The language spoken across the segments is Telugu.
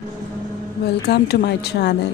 Welcome to my channel.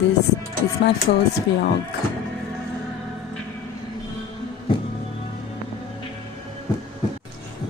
This is my first vlog.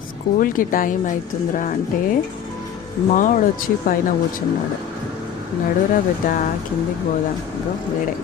స్కూల్కి టైం అవుతుందిరా అంటే మావాడు వచ్చి పైన కూర్చున్నాడు. నడురా బిడ్డ కిందికి పోదాం. ఇంకో వేడే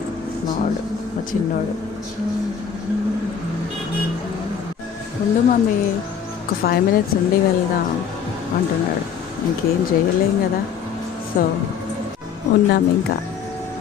మావాడు మా చిన్నోడు. ఉండు మమ్మీ ఒక 5 minutes ఉండి వెళ్దాం అంటున్నాడు. ఇంకేం చేయలేం కదా, సో ఉన్నాం. ఇంకా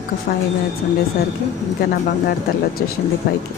ఒక 5 minutes ఉండేసరికి ఇంకా నా బంగారు తల్లి వచ్చేసింది పైకి.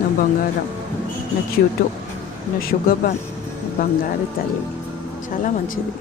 నా బంగారం, నా క్యూటో, నా షుగర్ బన్, బంగారు తల్లి చాలా మంచిది.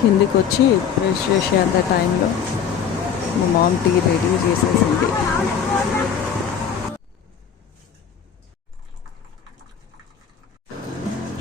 కిందికి వచ్చి ఫ్రెష్ చేసే అంత టైంలో మా మామ్ టీ రెడీ చేసేసింది.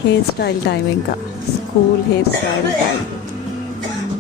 హెయిర్ స్టైల్ టైం, ఇంకా స్కూల్ హెయిర్ స్టైల్ టైం.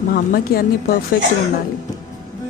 మా అమ్మకి అన్నీ పర్ఫెక్ట్గా ఉండాలి.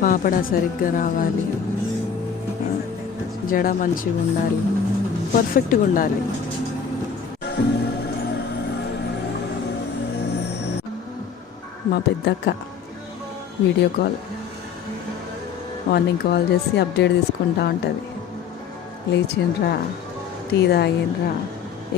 పాపడ సరిగ్గా రావాలి, జడ మంచిగా ఉండాలి, పర్ఫెక్ట్గా ఉండాలి. మా పెద్దక్క వీడియో కాల్, మార్నింగ్ కాల్ చేసి అప్డేట్ తీసుకుంటా ఉంటుంది. లేచిండ్రా, టీ తాగిండ్రా,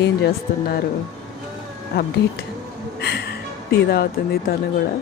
ఏం చేస్తున్నారు, అప్డేట్. టీ తాగుతుంది తను కూడా.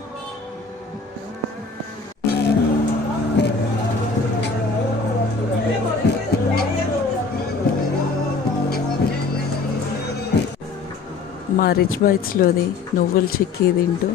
మా రిచ్ బైట్స్లోది నువ్వుల చిక్కీ తింటూ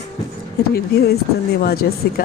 రివ్యూ ఇస్తుంది మా జెస్సిక.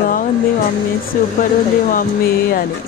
బాగుంది మమ్మీ, సూపర్ ఉంది మమ్మీ అని.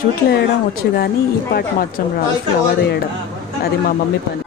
జూట్లో వేయడం వచ్చు కానీ ఈ పార్ట్ మాత్రం రాదు, ఫ్లవర్ వేయడం. అది మా మమ్మీ పని.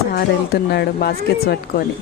సార్ వెళ్తున్నాడు బాస్కెట్స్ పట్టుకొని.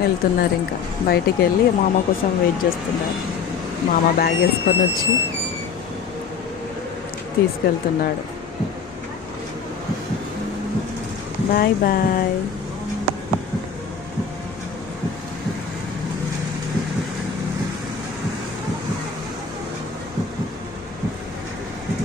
వెళ్తున్నారు ఇంకా బయటికి వెళ్ళి మామ కోసం వెయిట్ చేస్తున్నారు. మామ బ్యాగ్ వేసుకొని వచ్చి తీసుకెళ్తున్నాడు. Bye bye.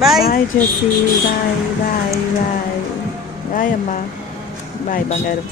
Bye Jessie, bye bye bye bye అమ్మా, బాయ్ బంగారు,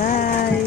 bye.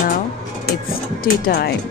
Now it's tea time.